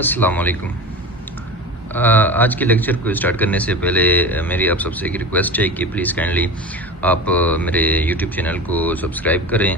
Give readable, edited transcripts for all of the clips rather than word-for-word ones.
अस्सलाम वालेकुम। आज के लेक्चर को स्टार्ट करने से पहले मेरी आप सबसे एक रिक्वेस्ट है कि प्लीज़ काइंडली आप मेरे यूट्यूब चैनल को सब्सक्राइब करें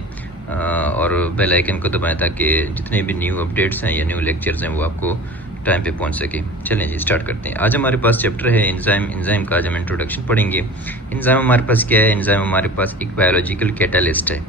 और बेल आइकन को दबाएं ताकि जितने भी न्यू अपडेट्स हैं या न्यू लेक्चर्स हैं वो आपको टाइम पे पहुंच सके। चलें जी स्टार्ट करते हैं। आज हमारे पास चैप्टर है एंजाइम का आज हम इंट्रोडक्शन पढ़ेंगे। एंजाइम हमारे पास क्या है? एंजाइम हमारे पास एक बायोलॉजिकल कैटालिस्ट है,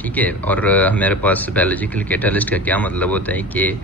ठीक है। और हमारे पास बायोलॉजिकल कैटालिस्ट का क्या मतलब होता है कि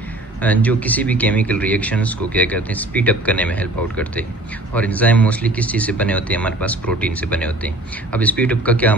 जो किसी भी केमिकल रिएक्शंस को क्या कहते हैं स्पीड अप करने में हेल्प आउट करते हैं। और एंजाइम मोस्टली किस चीज़ से बने होते हैं? हमारे पास प्रोटीन से बने होते हैं। अब स्पीड अप का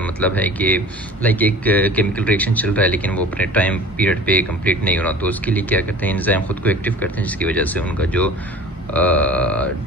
मतलब है कि लाइक एक केमिकल रिएक्शन चल रहा है लेकिन वो अपने टाइम पीरियड पे कंप्लीट नहीं हो रहा, तो उसके लिए क्या करते हैं एंजाइम खुद को एक्टिव करते हैं, जिसकी वजह से उनका जो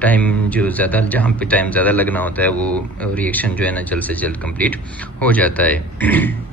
टाइम जो ज़्यादा जहाँ पे टाइम ज़्यादा लगना होता है वो रिएक्शन जो है ना जल्द से जल्द कंप्लीट हो जाता है।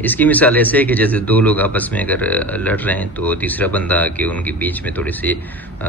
इसकी मिसाल ऐसे है कि जैसे दो लोग आपस में अगर लड़ रहे हैं तो तीसरा बंदा आके उनके बीच में थोड़ी सी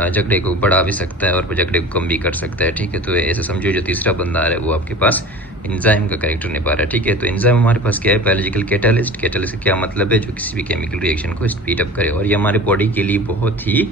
झगड़े को बढ़ा भी सकता है और झगड़े को कम भी कर सकता है, ठीक है। तो ऐसे समझो जो तीसरा बंदा आ रहा है वो आपके पास एंजाइम का कैरेक्टर निभा रहा है, ठीक है। तो एंजाइम हमारे पास क्या है? Biological catalyst. कैटालिस्ट का क्या मतलब है? जो किसी भी केमिकल रिएक्शन को स्पीड अप करे, और ये हमारे बॉडी के लिए बहुत ही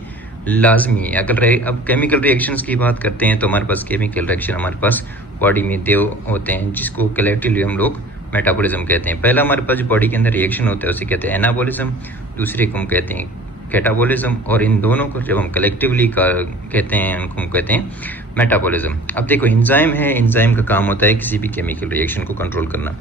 लाजमी है। अगर अब केमिकल रिएक्शंस की बात करते हैं तो हमारे पास केमिकल रिएक्शन हमारे पास बॉडी में दो होते हैं जिसको कलेक्टिवली हम लोग मेटाबॉलिज्म कहते हैं। पहला हमारे पास जो बॉडी के अंदर रिएक्शन होता है उसे कहते हैं एनाबॉलिज्म, दूसरे को हम कहते हैं कैटाबॉलिज्म, और इन दोनों को जब हम कलेक्टिवली कहते हैं उनको हम कहते हैं मेटाबॉलिज्म। अब देखो एंजाइम है, एंजाइम का काम होता है किसी भी केमिकल रिएक्शन को कंट्रोल करना।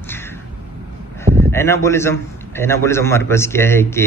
एनाबॉलिज्म हमारे पास क्या है कि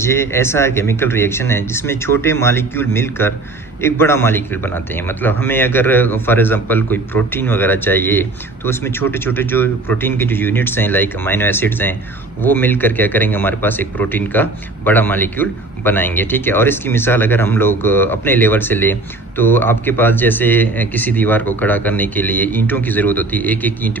ये ऐसा केमिकल रिएक्शन है जिसमें छोटे मॉलिक्यूल मिलकर एक बड़ा मॉलिक्यूल बनाते हैं। मतलब हमें अगर फॉर एग्जांपल कोई प्रोटीन वगैरह चाहिए तो उसमें छोटे छोटे जो प्रोटीन के जो यूनिट्स हैं लाइक अमीनो एसिड्स हैं वो मिलकर क्या करेंगे हमारे पास एक प्रोटीन का बड़ा मॉलिक्यूल बनाएंगे, ठीक है। और इसकी मिसाल अगर हम लोग अपने लेवल से लें तो आपके पास जैसे किसी दीवार को खड़ा करने के लिए ईंटों की ज़रूरत होती है, एक एक ईंट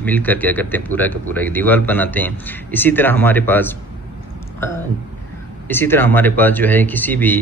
मिलकर क्या करते हैं पूरा का पूरा एक दीवार बनाते हैं। इसी तरह हमारे पास जो है किसी भी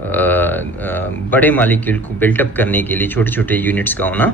बड़े मॉलिक्यूल को बिल्टअप करने के लिए छोटे छोटे यूनिट्स का होना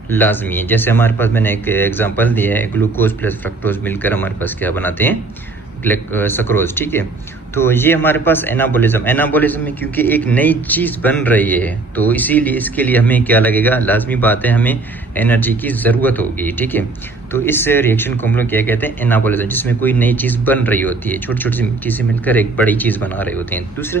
लाजमी है। जैसे हमारे पास मैंने एक एग्जांपल दिया है, ग्लूकोज प्लस फ्रक्टोज मिलकर हमारे पास क्या बनाते हैं? सक्रोज, ठीक है। तो ये हमारे पास एनाबॉलिज्म में क्योंकि एक नई चीज़ बन रही है तो इसीलिए इसके लिए हमें क्या लगेगा? लाजमी बात है हमें एनर्जी की ज़रूरत होगी, ठीक है। तो इस रिएक्शन को हम लोग क्या कहते हैं? एनाबॉलिज्म, जिसमें कोई नई चीज़ बन रही होती है, छोटी छोटी चीज़ें मिलकर एक बड़ी चीज़ बना रहे होते हैं। दूसरे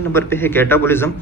नंबर पे है कैटाबॉलिज्म।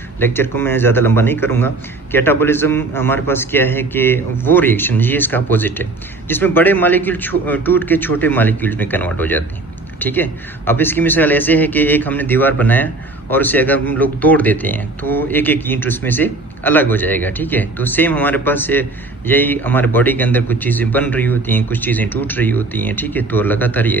लेक्चर को मैं ज़्यादा लंबा नहीं करूँगा। कैटाबॉलिज्म हमारे पास क्या है कि वो रिएक्शन ये इसका अपोजिट है जिसमें बड़े मॉलिक्यूल टूट के छोटे मॉलिक्यूल्स में कन्वर्ट हो जाते हैं, ठीक है। अब इसकी मिसाल ऐसे है कि एक हमने दीवार बनाया और उसे अगर हम लोग तोड़ देते हैं तो एक एक ईंट उसमें से अलग हो जाएगा, ठीक है। तो सेम हमारे पास यही हमारे बॉडी के अंदर कुछ चीज़ें बन रही होती हैं, कुछ चीज़ें टूट रही होती हैं, ठीक है। तो लगातार ये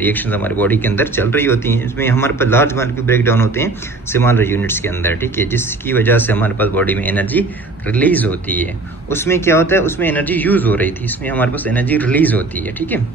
रिएक्शन हमारे बॉडी के अंदर चल रही होती हैं। इसमें हमारे पास लार्ज मॉलिक्यूल ब्रेक डाउन होते हैं स्मॉलर यूनिट्स के अंदर, ठीक है, जिसकी वजह से हमारे पास बॉडी में एनर्जी रिलीज होती है। उसमें क्या होता है? उसमें एनर्जी यूज़ हो रही थी, इसमें हमारे पास एनर्जी रिलीज होती है, ठीक है।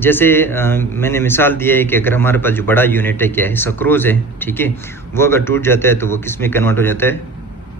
जैसे मैंने मिसाल दिया है कि अगर हमारे पास जो बड़ा यूनिट है क्या है? सक्रोज है, ठीक है। वो अगर टूट जाता है तो वो किस में कन्वर्ट हो जाता है?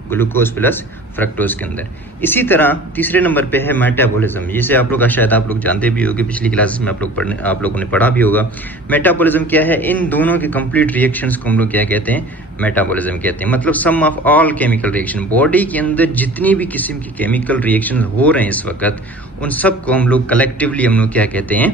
ग्लूकोज प्लस फ्रक्टोज के अंदर। इसी तरह तीसरे नंबर पे है मेटाबॉलिज्म, जिसे आप लोग शायद आप लोग जानते भी होंगे, पिछली क्लासेस में आप लोगों ने पढ़ा भी होगा। मेटाबॉलिज्म क्या है? इन दोनों के कंप्लीट रिएक्शंस को हम लोग क्या कहते हैं? मेटाबॉलिज्म कहते हैं। मतलब sum of all chemical reaction, body के अंदर जितनी भी किस्म की केमिकल रिएक्शन हो रहे हैं इस वक्त उन सब को हम लोग कलेक्टिवली हम लोग क्या कहते हैं?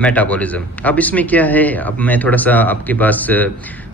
मेटाबॉलिज्म। अब इसमें क्या है? अब मैं थोड़ा सा आपके पास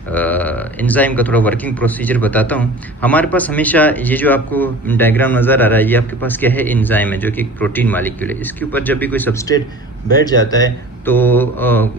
एंजाइम का थोड़ा वर्किंग प्रोसीजर बताता हूँ। हमारे पास हमेशा ये जो आपको डायग्राम नज़र आ रहा है ये आपके पास क्या है? एंजाइम है जो कि एक प्रोटीन मॉलिक्यूल है। इसके ऊपर जब भी कोई सबस्ट्रेट बैठ जाता है तो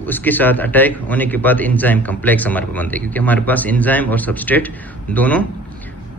उसके साथ अटैक होने के बाद एंजाइम कम्प्लेक्स हमारे पास बनता है, क्योंकि हमारे पास एंजाइम और सबस्ट्रेट दोनों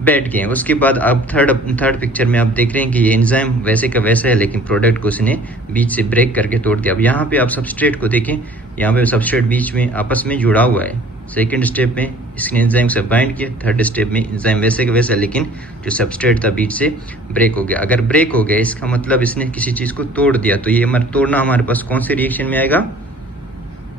बैठ गए हैं। उसके बाद अब थर्ड पिक्चर में आप देख रहे हैं कि ये एंजाइम वैसे का वैसा है लेकिन प्रोडक्ट को उसने बीच से ब्रेक करके तोड़ दिया। अब यहाँ पे आप सबस्ट्रेट को देखें, यहाँ पे सबस्ट्रेट बीच में आपस में जुड़ा हुआ है। सेकंड स्टेप में इसने एंजाइम से बाइंड किया, थर्ड स्टेप में एंजाइम वैसे का वैसा लेकिन जो सबस्ट्रेट था बीच से ब्रेक हो गया। अगर ब्रेक हो गया इसका मतलब इसने किसी चीज़ को तोड़ दिया, तो ये तोड़ना हमारे पास कौन से रिएक्शन में आएगा?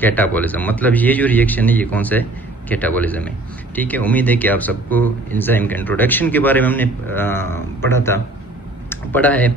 कैटाबॉलिज्म। मतलब ये जो रिएक्शन है ये कौन सा है? कैटाबॉलिज्म है, ठीक है। उम्मीद है कि आप सबको एंजाइम के इंट्रोडक्शन के बारे में हमने पढ़ा है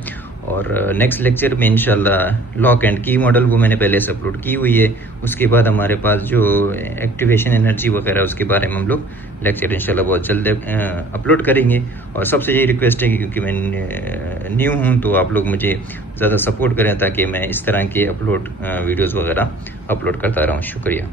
और नेक्स्ट लेक्चर में इंशाल्लाह लॉक एंड की मॉडल वो मैंने पहले से अपलोड की हुई है। उसके बाद हमारे पास जो एक्टिवेशन एनर्जी वगैरह उसके बारे में हम लोग लेक्चर इंशाल्लाह बहुत जल्द अपलोड करेंगे। और सबसे यही रिक्वेस्ट है कि क्योंकि मैं न्यू हूँ तो आप लोग मुझे ज़्यादा सपोर्ट करें ताकि मैं इस तरह के वीडियोज़ वगैरह अपलोड करता रहूँ। शुक्रिया।